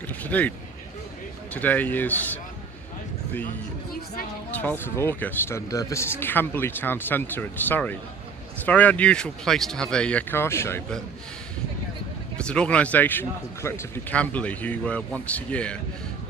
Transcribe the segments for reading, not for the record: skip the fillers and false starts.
Good afternoon. Today is the 12th of August and this is Camberley Town Centre in Surrey. It's a very unusual place to have a car show, but there's an organisation called Collectively Camberley who once a year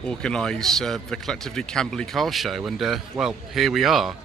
organise the Collectively Camberley Car Show, and well, here we are.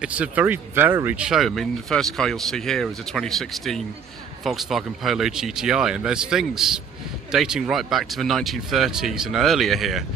It's a very varied show. I mean, the first car you'll see here is a 2016 Volkswagen Polo GTI, and there's things dating right back to the 1930s and earlier here.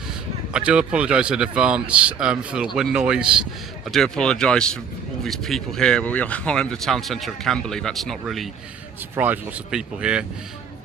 I do apologise in advance for the wind noise. I do apologise for all these people here. We are in the town centre of Camberley. That's not really surprised lots of people here.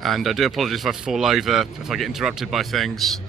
And I do apologise if I fall over, if I get interrupted by things.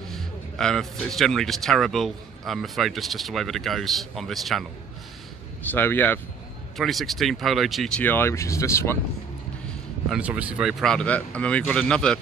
It's generally just terrible. I'm afraid just the way that it goes on this channel. So yeah, 2016 Polo GTI, which is this one. And it's obviously very proud of it. And then we've got another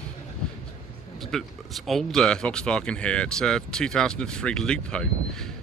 it's older Volkswagen here. It's a 2003 Lupo.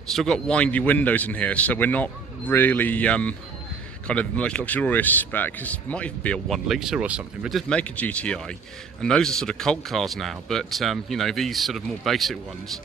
Still got windy windows in here, so we're not really kind of most luxurious spec. This might even be a 1 litre or something. They did make a GTI, and those are sort of cult cars now. But you know, these sort of more basic ones,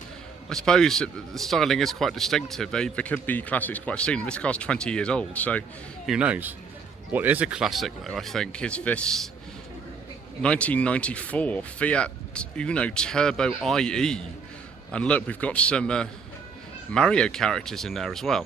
I suppose the styling is quite distinctive. They could be classics quite soon. This car's 20 years old, so who knows? What is a classic though, I think, is this 1994 Fiat Uno Turbo IE, and look, we've got some Mario characters in there as well.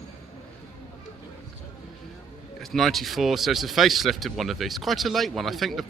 It's 94, so it's a facelifted one of these. Quite a late one. I think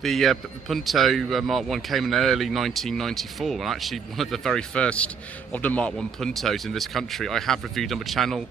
the Punto Mark 1 came in early 1994, and actually one of the very first of the Mark 1 Puntos in this country I have reviewed on the channel.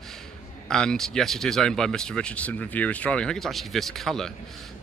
And yes, it is owned by Mr. Richardson from Viewers Driving. I think it's actually this colour.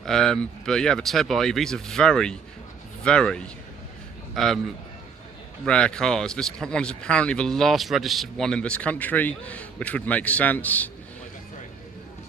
But yeah, the Turbo IE, these are very, very rare cars. This one is apparently the last registered one in this country, which would make sense.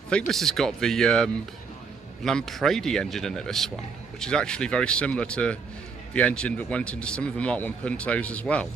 I think this has got the Lampredi engine in it, this one, which is actually very similar to the engine that went into some of the Mark 1 Puntos as well.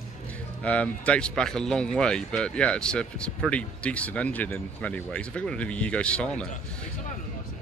Dates back a long way, but yeah, it's a pretty decent engine in many ways. I think we're going to do the Yugo Sana.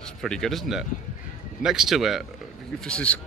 It's pretty good, isn't it? Next to it, this is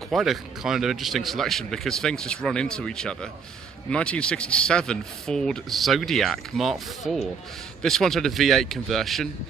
quite a kind of interesting selection because things just run into each other. 1967 Ford Zodiac Mark IV. This one's had a V8 conversion.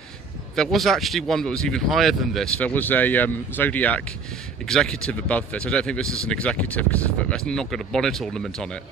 There was actually one that was even higher than this. There was a Zodiac Executive above this. I don't think this is an Executive because it's not got a bonnet ornament on it.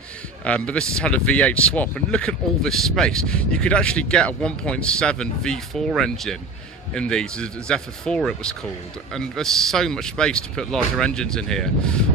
But this has had a V8 swap. And look at all this space. You could actually get a 1.7 V4 engine in these. Zephyr 4 it was called. And there's so much space to put larger engines in here.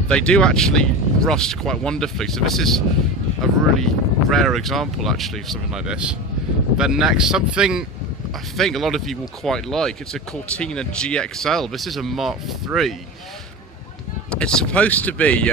They do actually rust quite wonderfully. So this is a really rare example actually of something like this. Then next, something I think a lot of you will quite like. It's a Cortina GXL. This is a Mark III. It's supposed to be,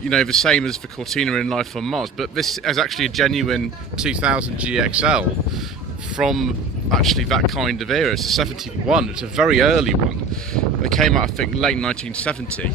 you know, the same as the Cortina in Life on Mars, but this is actually a genuine 2000 GXL from actually that kind of era. It's a 71. It's a very early one. It came out, I think, late 1970.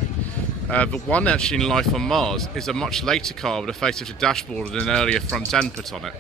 The one actually in Life on Mars is a much later car with a facelifted dashboard and an earlier front end put on it.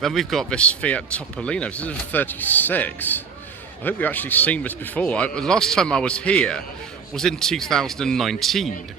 Then we've got this Fiat Topolino. This is a 36. I think we've actually seen this before. The last time I was here was in 2019.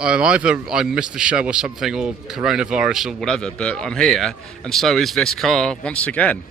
Either I missed the show or something, or coronavirus or whatever, but I'm here, and so is this car once again.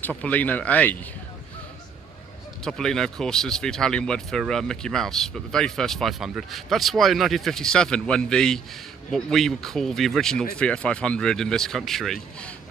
Topolino A. Topolino, of course, is the Italian word for Mickey Mouse, but the very first 500. That's why in 1957, when what we would call the original Fiat 500 in this country,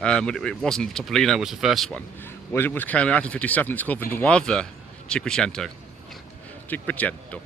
it wasn't, Topolino was the first one. When it was coming out in 57, it's called the Nuova Cinquecento. Cinquecento.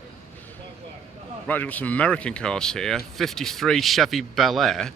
Right, we've got some American cars here. 53 Chevy Bel Air.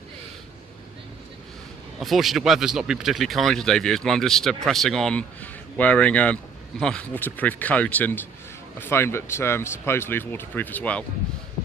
Unfortunately, the weather's not been particularly kind today, viewers, but I'm just pressing on, wearing my waterproof coat and a phone that supposedly is waterproof as well.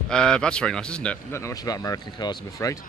That's very nice, isn't it? I don't know much about American cars, I'm afraid.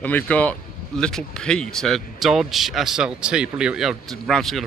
And we've got Little Pete, a Dodge SLT, probably a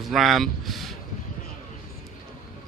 Ram.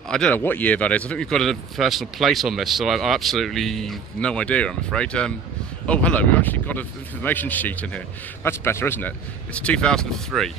I don't know what year that is. I think we've got a personal plate on this, so I've absolutely no idea, I'm afraid. Oh, hello, we've actually got an information sheet in here. That's better, isn't it? It's 2003.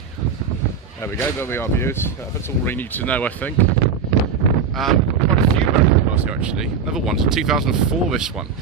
There we go, there we are, viewers. That's all we need to know, I think. We've got quite a few American cars cars here actually. Another one, it's a 2004 this one.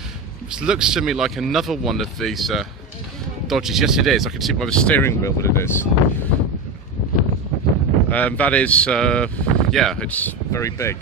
This looks to me like another one of these Dodges. Yes it is, I can see by the steering wheel what it is. That is, yeah, it's very big.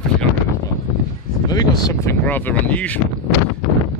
Pretty nice as well. Then we've got something rather unusual.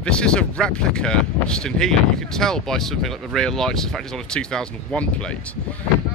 This is a replica Austin-Heeley. You can tell by something like the rear lights, the fact it's on a 2001 plate.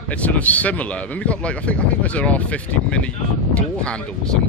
It's sort of similar. Then we've got like, I think those are R50 mini door handles and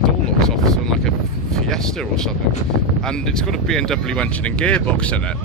door locks off something like a Fiesta or something. And it's got a BMW engine and gearbox in it.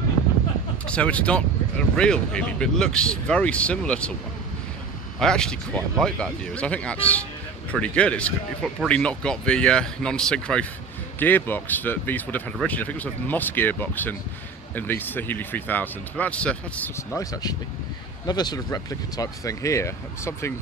So it's not a real Heeley, but it looks very similar to one. I actually quite like that view. I think that's pretty good. It's probably not got the non-synchro gearbox that these would have had originally. I think it was a Moss gearbox in these Heeley 3000s. But that's nice actually. Another sort of replica type thing here. Something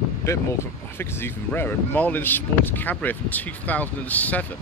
a bit more, I think it's even rarer. Marlin Sports Cabriolet from 2007.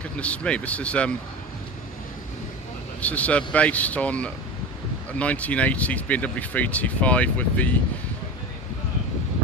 Goodness me, this is based on a 1980s BMW 325 with the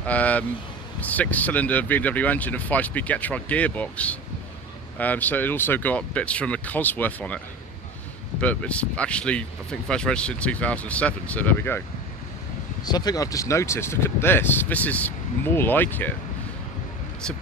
6-cylinder BMW engine and 5-speed Getrag gearbox. So it also got bits from a Cosworth on it. But it's actually, I think, first registered in 2007, so there we go. Something I've just noticed, look at this. This is more like it. It's a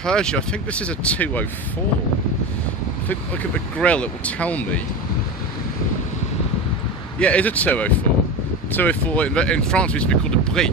Peugeot, I think this is a 204. I think, look at the grille, it will tell me. Yeah, it is a 204. 204 in France used to be called a brique,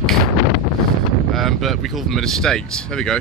but we call them an estate. There we go.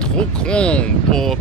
Trop grand pour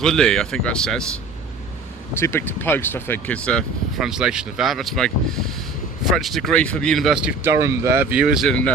rouler, I think that says. Too big to post, I think, is a translation of that. That's my French degree from the University of Durham there, viewers in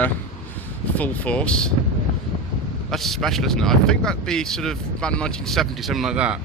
full force. That's special, isn't it? I think that'd be sort of about 1970, something like that.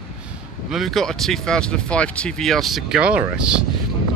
And then we've got a 2005 TVR Cigaris,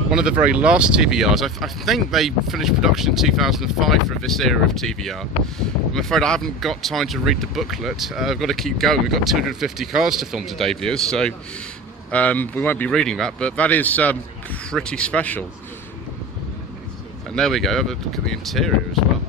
one of the very last TVRs. I think they finished production in 2005 for this era of TVR. I'm afraid I haven't got time to read the booklet. I've got to keep going. We've got 250 cars to film today, viewers, so we won't be reading that, but that is pretty special. And there we go, have a look at the interior as well.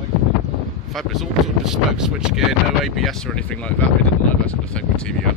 Fabulous, all sort of bespoke switchgear, no ABS or anything like that. We didn't like that sort of thing with TVR.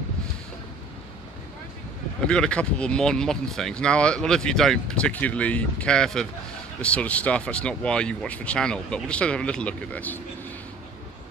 And we've got a couple of modern things. Now, a lot of you don't particularly care for this sort of stuff, that's not why you watch the channel, but we'll just have a little look at this.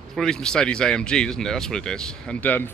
It's one of these Mercedes AMGs, isn't it? That's what it is. And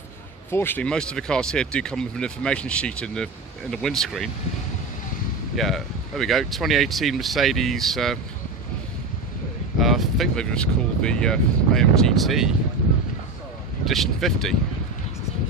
fortunately, most of the cars here do come with an information sheet in the windscreen. Yeah, there we go. 2018 Mercedes. I think they've just called the AMG T Edition 50.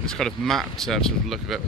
This kind of matte sort of look of it.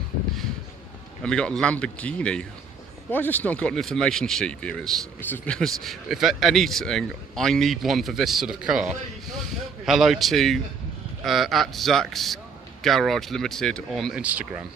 And we got Lamborghini. Why has this not got an information sheet, viewers? If anything, I need one for this sort of car. Hello to at Zach's Garage Limited on Instagram.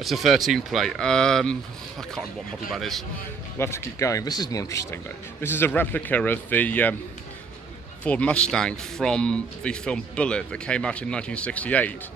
It's a 13 plate. I can't remember what model that is. We'll have to keep going. This is more interesting though. This is a replica of the Ford Mustang from the film Bullet that came out in 1968.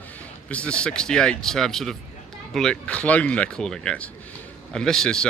This is a 68 sort of Bullet clone, they're calling it. And this is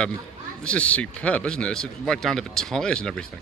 superb, isn't it? It's right down to the tyres and everything.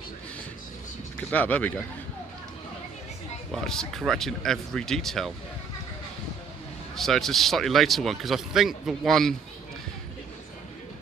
Look at that, there we go. Wow, it's correct in every detail. So it's a slightly later one, because I think the one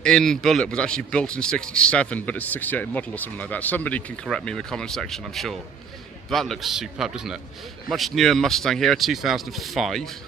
in Bullet was actually built in 67, but it's 68 model or something like that. Somebody can correct me in the comment section, I'm sure. That looks superb, doesn't it? Much newer Mustang here, 2005.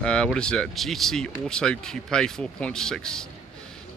What is it? GT Auto Coupe 4.6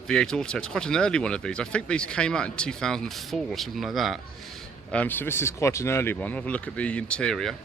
V8 Auto. It's quite an early one of these. I think these came out in 2004 or something like that. So this is quite an early one. We'll have a look at the interior.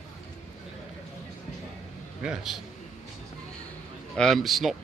Yes. It's not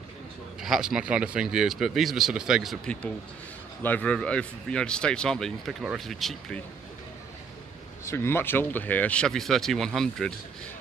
perhaps my kind of thing, viewers, but these are the sort of things that people over the United States, aren't they? You can pick them up relatively cheaply. Something much older here, Chevy 13100.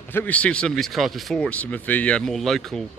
I think we've seen some of these cars before at some of the more local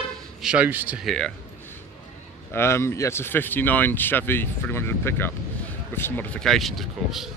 shows to here. Yeah, it's a 59 Chevy 3100 pickup with some modifications, of course.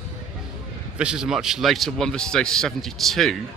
This is a much later one. This is a 72,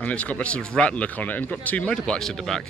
and it's got that sort of rat look on it, and got two motorbikes in the back.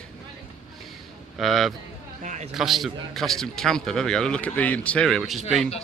Custom camper. There we go. Look at the interior, which has been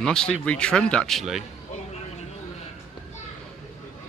nicely retrimmed actually.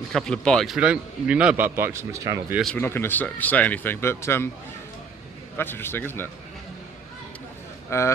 a couple of bikes. We don't really know about bikes on this channel, viewers, so we're not going to say anything, but that's interesting, isn't it?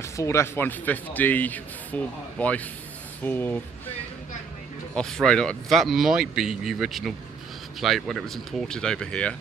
Ford F-150 4x4 off-road. That might be the original plate when it was imported over here,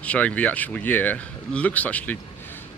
showing the actual year. It looks actually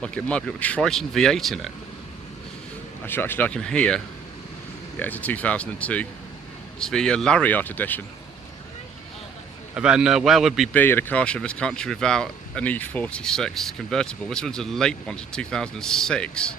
like it might be got a Triton V8 in it. Actually I can hear. Yeah, it's a 2002. It's the Lariat edition. And then where would we be at a car show in this country without an E46 convertible? This one's a late one, to 2006.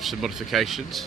Some modifications.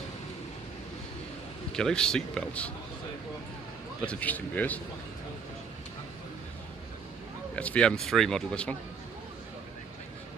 Yellow seatbelts. That's interesting, viewers. Yeah, it's the M3 model, this one.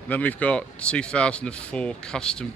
And then we've got 2004 custom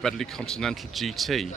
Bentley Continental GT.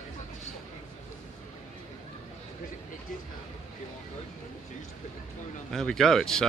There we go. It's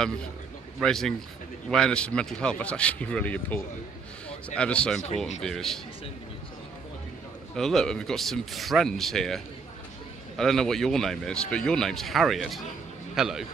raising awareness of mental health. That's actually really important. It's ever so important, viewers. Oh look, we've got some friends here. I don't know what your name is, but your name's Harriet. Hello.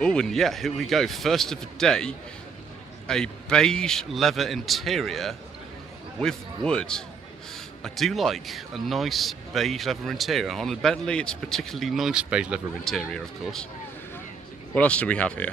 Oh, and yeah, here we go. First of the day, a beige leather interior with wood. I do like a nice beige leather interior. On a Bentley, it's a particularly nice beige leather interior, of course. What else do we have here?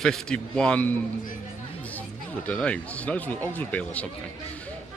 51... I don't know. It's an Oldsmobile or something.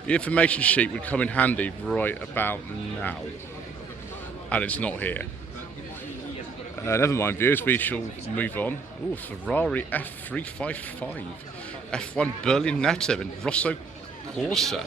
The information sheet would come in handy right about now. And it's not here. Never mind, viewers, we shall move on. Oh, Ferrari F355, F1 Berlinetta in Rosso Corsa.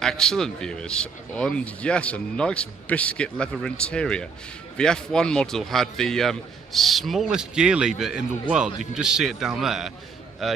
Excellent, viewers. And yes, a nice biscuit leather interior. The F1 model had the smallest gear lever in the world. You can just see it down there.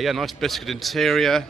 Yeah, nice biscuit interior.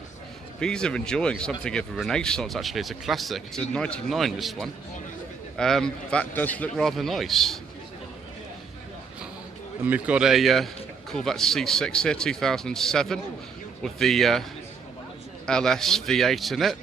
These are enjoying something of a renaissance, actually. It's a classic. It's a 99, this one. That does look rather nice. And we've got a Corvette C6 here, 2007, with the LS V8 in it.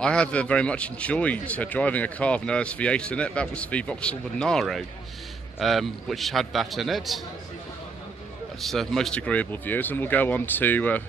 I have very much enjoyed driving a car with an LS V8 in it. That was the Vauxhall Monaro, which had that in it. That's most agreeable, viewers. And we'll go on to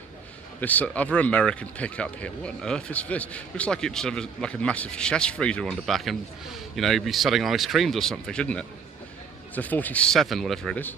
this other American pickup here. What on earth is this? Looks like it should have like a massive chest freezer on the back and, you know, be selling ice creams or something, shouldn't it? It's a 47, whatever it is.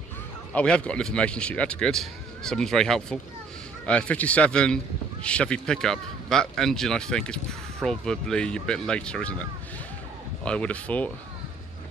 Oh, we have got an information sheet. That's good. Someone's very helpful. 57 Chevy pickup. That engine, I think, is probably a bit later, isn't it? I would have thought.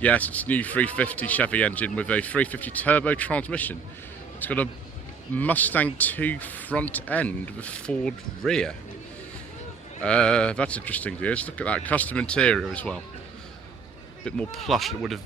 Yes, it's new 350 Chevy engine with a 350 turbo transmission. It's got a Mustang 2 front end with Ford rear. That's interesting, viewers. Look at that custom interior as well. A bit more plush than it would have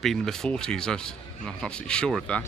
been in the 40s. I'm not absolutely sure of that.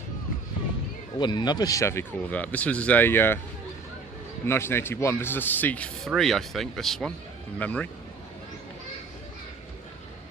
Oh, another Chevy Corvette. This was a 1981. This is a C3, I think. This one, from memory,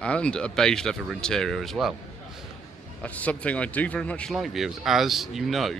and a beige leather interior as well. That's something I do very much like, viewers, as you know.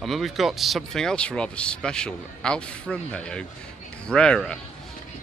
And then we've got something else rather special. Alfa Romeo Brera.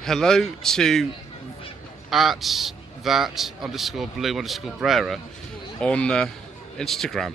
Hello to @that_blue_Brera on Instagram.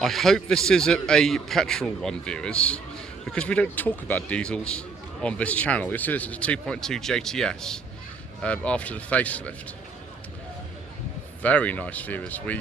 I hope this is a petrol one, viewers, because we don't talk about diesels on this channel. This is a 2.2 JTS after the facelift. Very nice, viewers. We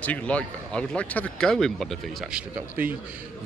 do like that. I would like to have a go in one of these, actually. That would be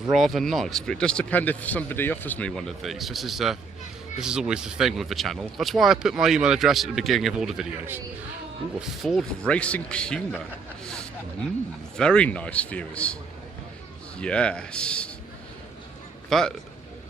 rather nice, but it does depend if somebody offers me one of these. This is always the thing with the channel. That's why I put my email address at the beginning of all the videos. Ooh, a Ford Racing Puma. Very nice, viewers. Yes. That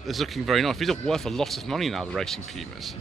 is looking very nice. These are worth a lot of money now, the Racing Pumas.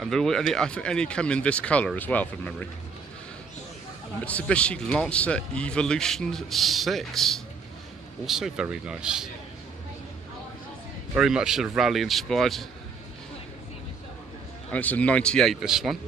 And I think only come in this colour as well, from memory. Mitsubishi Lancer Evolution 6. Also very nice. Very much sort of rally inspired. And it's a 98, this one.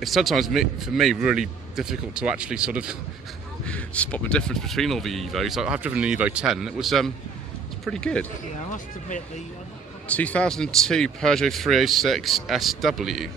It's sometimes, for me, really difficult to actually sort of spot the difference between all the Evos. I've driven an Evo 10, and it's pretty good. Yeah, I must admit 2002 Peugeot 306 SW.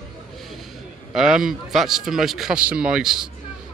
That's the most customised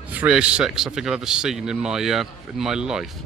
306 I think I've ever seen in my life.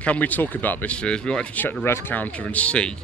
Can we talk about this? We might have to check the rev counter and see.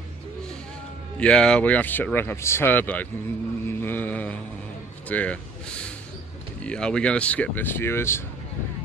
Yeah, we're going to have to check the rev counter. Turbo. Oh dear. Yeah, are we going to skip this, viewers?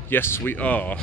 Yes, we are.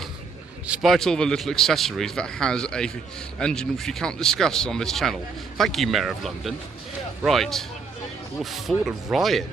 Despite all the little accessories, that has a engine which you can't discuss on this channel. Thank you, Mayor of London. Right. Oh, Ford Orion.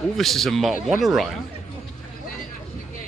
Oh, this is a Mark 1 Orion.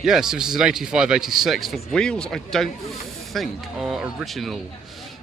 Yes, this is an 85-86. The wheels, I don't think, are original.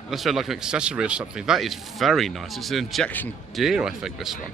Unless they're like an accessory or something. That is very nice. It's an injection gear, I think, this one.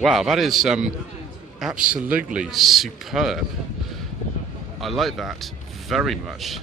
Wow, that is absolutely superb. I like that very much.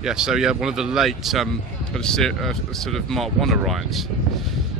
Yeah, so yeah, one of the late sort of Mark 1 Orions.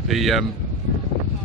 The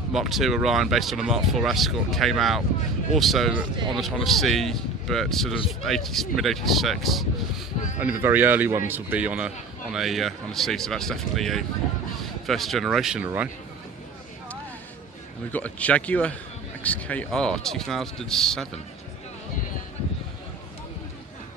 Mark 2 Orion, based on a Mark 4 Escort, came out also on a C, but sort of mid-86. Only the very early ones will be on a C, so that's definitely a first generation Orion. And we've got a Jaguar XKR 2007.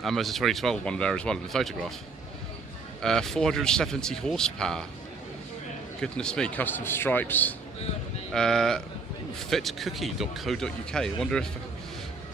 And there's a 2012 one there as well in the photograph. 470 horsepower. Goodness me, custom stripes. Fitcookie.co.uk. I wonder if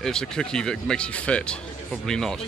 it's a cookie that makes you fit. Probably not.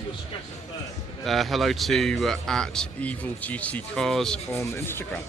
Hello to at Evil GT Cars on Instagram.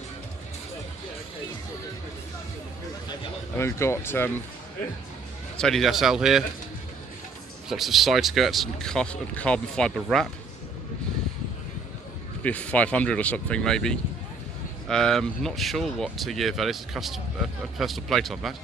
And we've got Mercedes SL here. Lots of side skirts and carbon fibre wrap. Could be a 500 or something maybe. Not sure what year that is. A personal plate on that.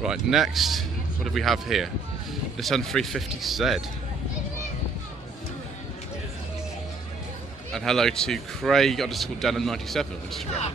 Right, next, what do we have here? Nissan 350Z. And hello to Craig_Denon97 on Instagram.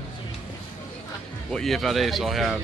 What year that is, I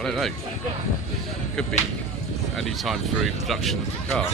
don't know. Could be any time through production of the car.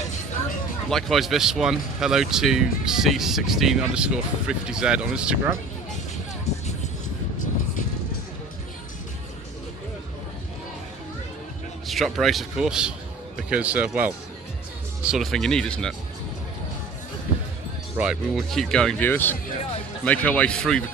Likewise, this one, hello to C16_350Z on Instagram. Strut brace, of course, because, well, sort of thing you need, isn't it? Right, we will keep going, viewers. Make our way through the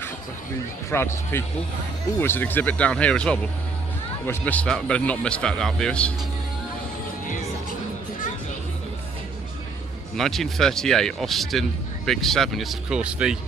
crowds of people. Oh, there's an exhibit down here as well. We'll almost missed that. We better not miss that out, viewers. 1938 Austin Big 7. Yes, of course, the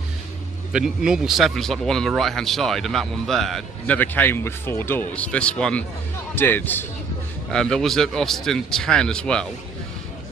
normal 7's like the one on the right hand side, and that one there never came with 4 doors. This one did. There was an Austin 10 as well,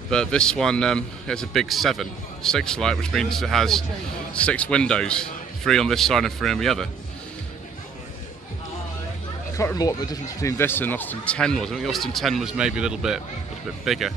but this one has a big 7, 6 light, which means it has 6 windows, 3 on this side and 3 on the other. I can't remember what the difference between this and Austin 10 was. I think the Austin 10 was maybe a little bit bigger.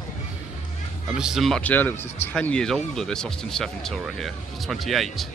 And this is a much earlier, this is 10 years older, this Austin 7 Tourer here. It's 28.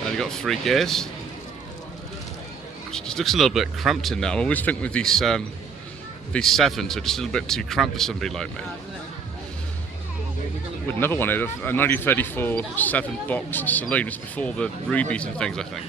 And you've got 3 gears. It just looks a little bit cramped in now. I always think with these 7s are just a little bit too cramped for somebody like me. With another one here, a 1934 7-box saloon. It's before the rubies and things, I think.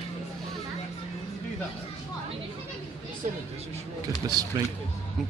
Goodness me. Ooh,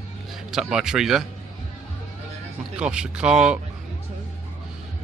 tapped by a tree there. Oh my gosh, the car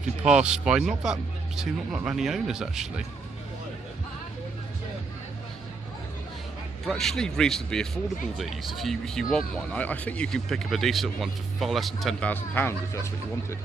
been passed by not that many owners actually. They're actually reasonably affordable, these. If you want one, I think you can pick up a decent one for far less than £10,000 if that's what you wanted.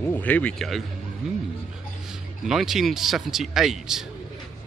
Oh, here we go. 1978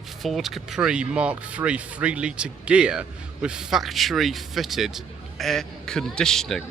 Ford Capri Mark III 3-litre gear with factory fitted air conditioning.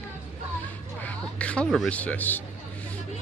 What colour is this?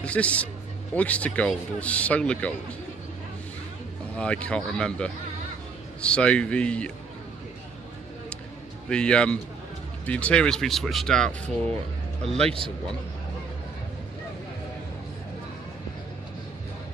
Is this oyster gold or solar gold? I can't remember. So the interior has been switched out for a later one,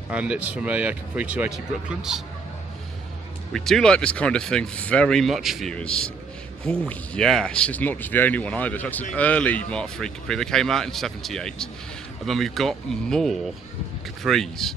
and it's from a Capri 280 Brooklands. We do like this kind of thing very much, viewers. Oh yes, it's not just the only one either. That's an early Mark III Capri. They came out in '78, And then we've got more Capris.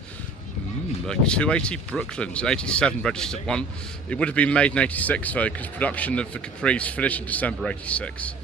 Like 280 Brooklands, an 87 registered one. It would have been made in 86 though, because production of the Capris finished in December 86.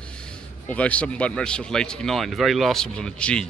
Although some weren't registered until 89. The very last one was on a G.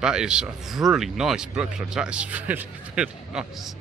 That is a really nice Brooklands. That is really, really nice.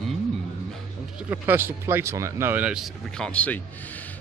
I've got a personal plate on it. No, we can't see.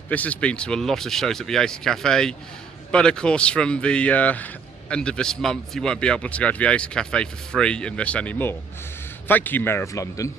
This has been to a lot of shows at the Ace Cafe, but of course from the end of this month you won't be able to go to the Ace Cafe for free in this anymore. Thank you, Mayor of London.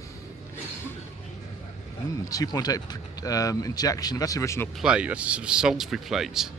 2.8 injection. That's the original plate. That's a sort of Salisbury plate.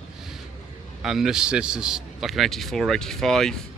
And this is like an 84 or 85.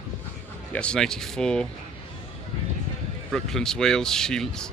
Yes, an 84. Brooklands wheels. She's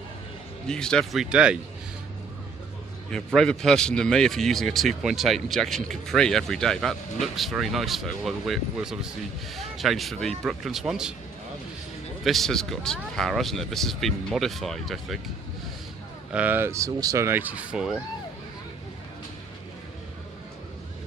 used every day. You're a braver person than me if you're using a 2.8 injection Capri every day. That looks very nice though, although the wheels obviously changed for the Brooklands ones. This has got some power, hasn't it? This has been modified, I think. It's also an 84.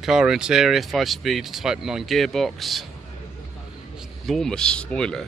Car interior, 5-speed Type 9 gearbox. Enormous spoiler.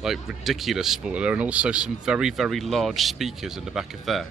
Like ridiculous spoiler, and also some very, very large speakers in the back of there.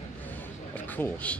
Of course.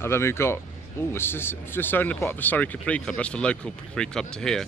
And then we've got, this is just only part of the Surrey Capri Club. That's the local Capri Club to here.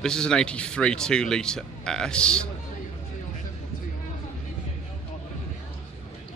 This is an 83 2-litre S.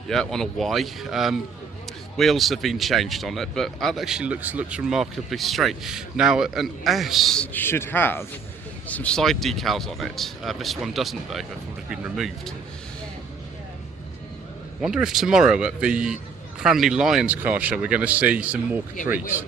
Yeah, on a Y. Wheels have been changed on it, but that actually looks remarkably straight. Now, an S should have some side decals on it. This one doesn't though, that would have been removed. Wonder if tomorrow at the Camberley Lions Car Show we're going to see some more Capris.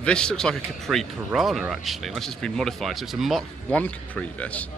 This looks like a Capri Piranha actually, unless it's been modified. So it's a Mach 1 Capri, this.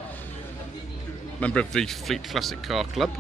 Member of the Fleet Classic Car Club.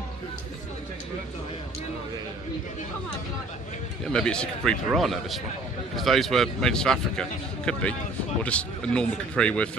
Yeah, maybe it's a Capri Piranha, this one. Because those were made in South Africa. Could be. Or just a normal Capri with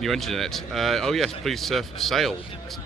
new engine in it. Oh yes, please for sale.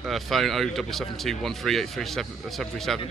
Phone 077213837.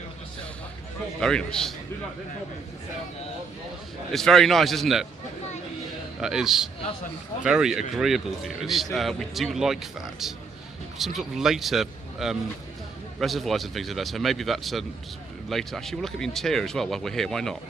Very nice. It's very nice, isn't it? That is very agreeable, viewers. We do like that. Some sort of later reservoirs and things like that, so maybe that's later. Actually, we'll look at the interior as well while we're here. Why not?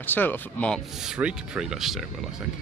I'd say a Mark III Capri, that steering wheel, I think.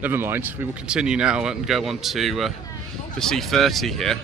Never mind. We will continue now and go on to the C30 here.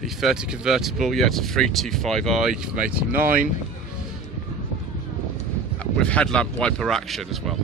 The 30 convertible, yeah, it's a 325i from 89 with headlamp wiper action as well.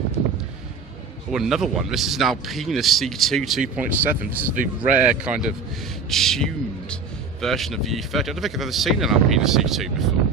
Oh, another one. This is an Alpina C2 2.7. This is the rare kind of tuned version of the E30. I don't think I've ever seen an Alpina C2 before.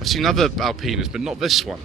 I've seen other Alpinas, but not this one.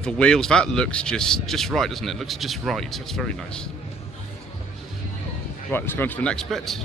The wheels, that looks just right, doesn't it? It looks just right. That's very nice. Right, let's go on to the next bit.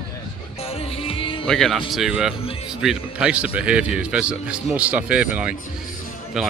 We're going to have to speed up the pace a bit here, viewers. There's more stuff here than I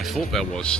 thought there was.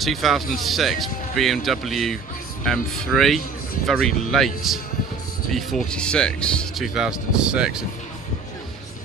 2006 BMW M3, very late E46, 2006.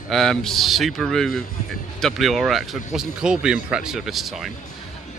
Subaru WRX. It wasn't called the Impreza at this time.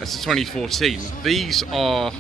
That's the 2014. These are,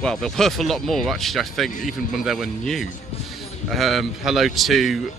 well, they're worth a lot more actually, I think, even when they were new. Hello to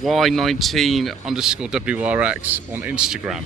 Y19_WRX on Instagram.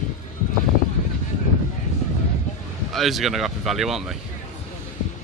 Those are going to go up in value, aren't they?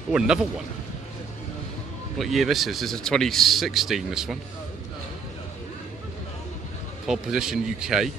Oh, another one. What year this is? This is 2016, this one. Pole position UK.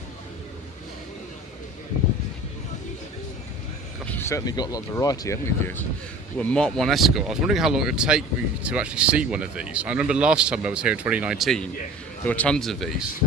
Gosh, you've certainly got a lot of variety, haven't you, viewers? Well, Mark 1 Escort. I was wondering how long it would take me to actually see one of these. I remember last time I was here in 2019, there were tons of these.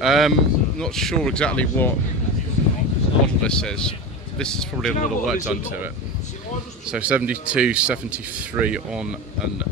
Not sure exactly what model this is. This is probably a lot of work done to it. So 72, 73 on an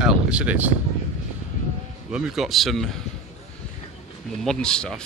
L. Yes, it is. Then we've got some more modern stuff.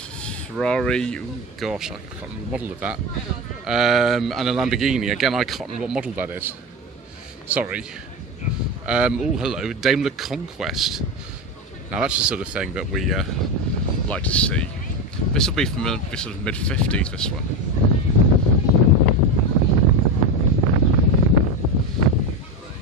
Ferrari, oh gosh, I can't remember the model of that. And a Lamborghini. Again, I can't remember what model that is. Sorry. Oh, hello, Daimler Conquest. Now that's the sort of thing that we like to see. This will be from the sort of mid-50s, this one.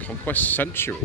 Conquest Century.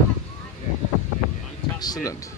Excellent.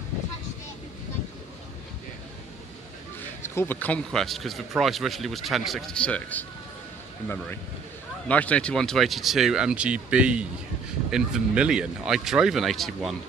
It's called the Conquest because the price originally was $10.66, from memory. 1981 to 82 MGB in the million. I drove an 81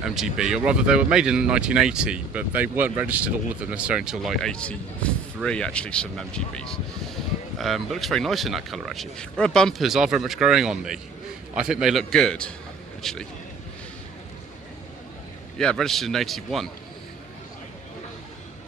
MGB, or rather they were made in 1980, but they weren't registered, all of them, necessarily until like 83 actually, some MGBs. But it looks very nice in that colour actually. Rear bumpers are very much growing on me. I think they look good actually. Yeah, registered in 81.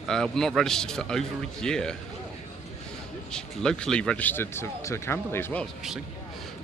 Not registered for over a year. Locally registered to Camberley as well, it's interesting.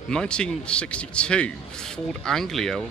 1962 Ford Anglia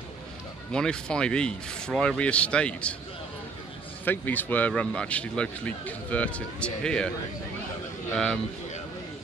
105E Friary Estate. I think these were actually locally converted to here.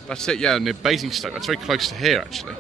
That's it, yeah, near Basingstoke. That's very close to here actually.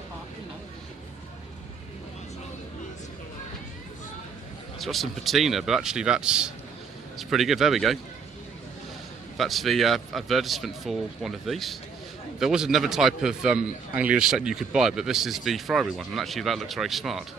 It's got some patina, but actually that's pretty good. There we go. That's the advertisement for one of these. There was another type of Anglia Estate you could buy, but this is the Friary one, and actually that looks very smart.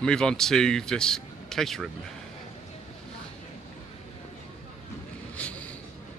Move on to this Caterham.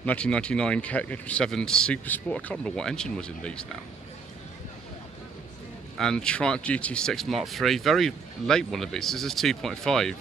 1999 K7 Super Sport. I can't remember what engine was in these now. And Triumph GT6 Mark III. Very late one of these. This is 2.5.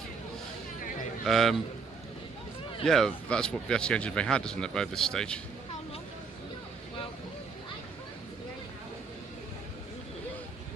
Yeah, that's what the engine they had, isn't it, by this stage?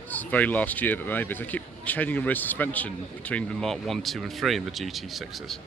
This is the very last year that maybe. They keep changing the rear suspension between the Mark 1, 2 and 3 and the GT6s.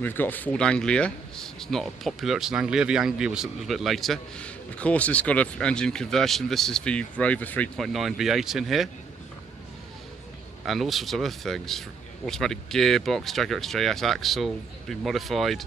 We've got a Ford Anglia. It's not a popular, it's an Anglia. The Anglia was a little bit later. Of course, it's got an engine conversion. This is the Rover 3.9 V8 in here. And all sorts of other things. Automatic gearbox, Jaguar XJS axle, been modified,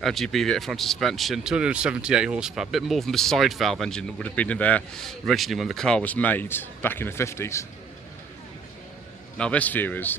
MGB V8 front suspension, 278 horsepower, a bit more than the side valve engine that would have been in there originally when the car was made back in the 50s. Now this view is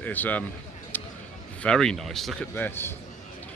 very nice. Look at this.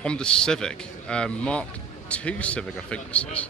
Honda Civic, Mark II Civic I think this is.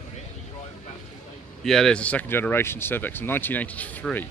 Yeah, it is, a second generation Civic, so 1983.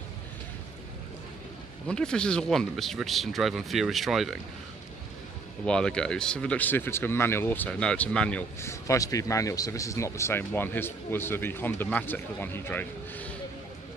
I wonder if this is the one that Mr. Richardson drove on Furious Driving a while ago. So let's see if it's got manual auto. No, it's a manual, 5-speed manual, so this is not the same one. His was the Honda Matic, the one he drove.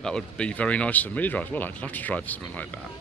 That would be very nice for me to drive. Well, I'd love to drive something like that.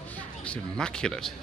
It's immaculate.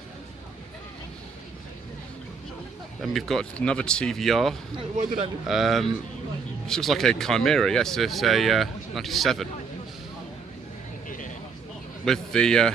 Then we've got another TVR. This looks like a Chimera, yes, it's a 97. With the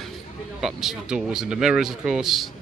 buttons for the doors and the mirrors, of course,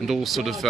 and all sort of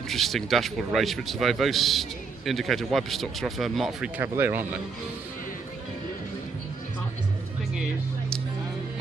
interesting dashboard arrangements. Although those indicator wiper stalks are off a Mark III Cavalier, aren't they?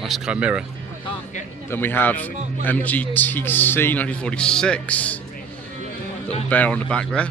Nice Chimera. Then we have MGTC 1946, little bear on the back there.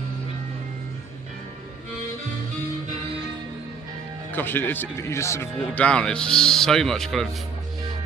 Gosh, you just sort of walk down, it's so much kind of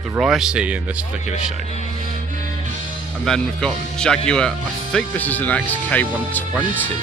variety in this particular show. And then we've got Jaguar, I think this is an XK120.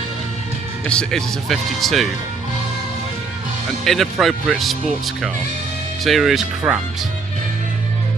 Yes, it is, it's a 52. An inappropriate sports car. Interior is cramped.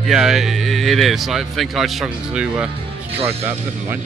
Yeah, it is. I think I'd struggle to drive that, never mind.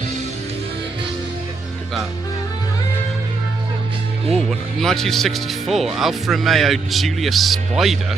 Look at that. Ooh, 1964 Alfa Romeo Giulia Spider.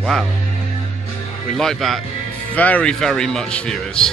Wow. We like that very, very much, viewers.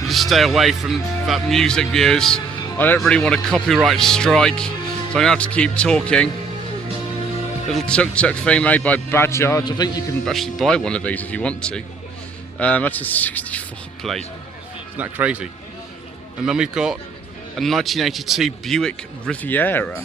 You just stay away from that music, viewers. I don't really want a copyright strike, so I'm going to have to keep talking. Little tuk-tuk thing made by Bajaj. I think you can actually buy one of these if you want to. That's a 64 plate. Isn't that crazy? And then we've got a 1982 Buick Riviera.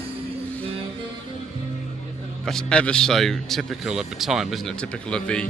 That's ever so typical of the time, isn't it? Typical of the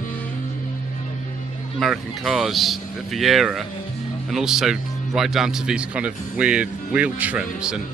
American cars of the era, and also right down to these kind of weird wheel trims and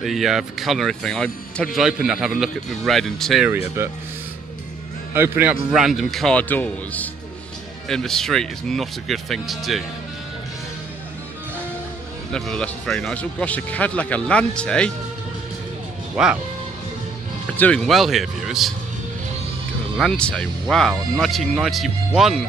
the colour thing. I'm tempted to open that and have a look at the red interior, but opening up random car doors in the street is not a good thing to do. nevertheless it's very nice. Oh gosh, a Cadillac Alante. Wow, we're doing well here, viewers. Alante, wow, 1991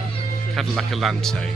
Cadillac Alante.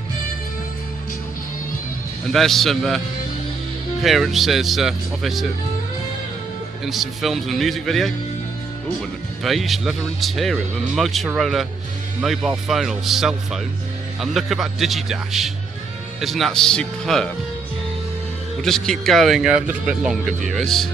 And there's some appearances of it in some films and music video. Ooh, and a beige leather interior with a Motorola mobile phone or cell phone. And look at that DigiDash. Isn't that superb? We'll just keep going a little bit longer, viewers.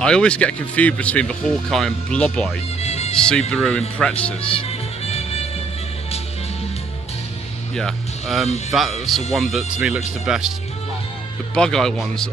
I always get confused between the Hawkeye and Blobeye Subaru Imprezas. Yeah, that's the one that to me looks the best. The Bug-Eye ones,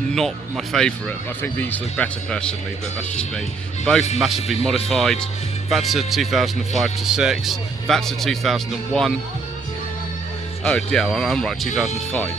not my favourite. I think these look better personally, but that's just me. Both massively modified. That's a 2005 to 6. That's a 2001. Oh yeah, I'm right, 2005.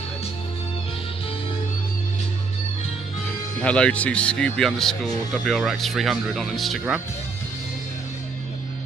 And hello to Scooby_WRX300 on Instagram.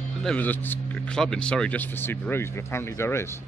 I didn't know there was a club in Surrey just for Subarus, but apparently there is.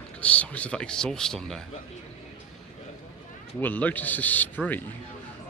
Look at the size of that exhaust on there. Ooh, a Lotus Esprit.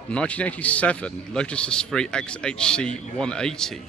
1987 Lotus Esprit XHC 180.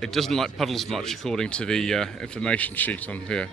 It doesn't like puddles much according to the information sheet on here.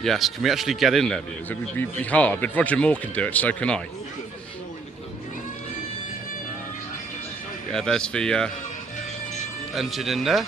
Yes, can we actually get in there, viewers? It would be hard, but Roger Moore can do it, so can I. Yeah, there's the engine in there.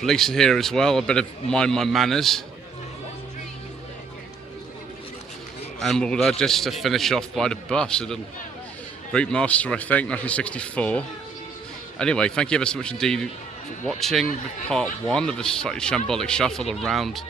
Police are here as well, I better mind my manners. And we'll just finish off by the bus, a little Route Master, I think, 1964. Anyway, thank you ever so much indeed for watching part 1 of the Slightly Shambolic Shuffle around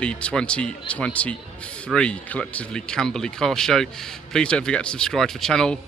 the 2023 Collectively Camberley Car Show. Please don't forget to subscribe to the channel,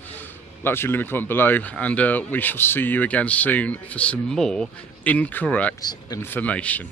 like to leave a comment below, and we shall see you again soon for some more incorrect information.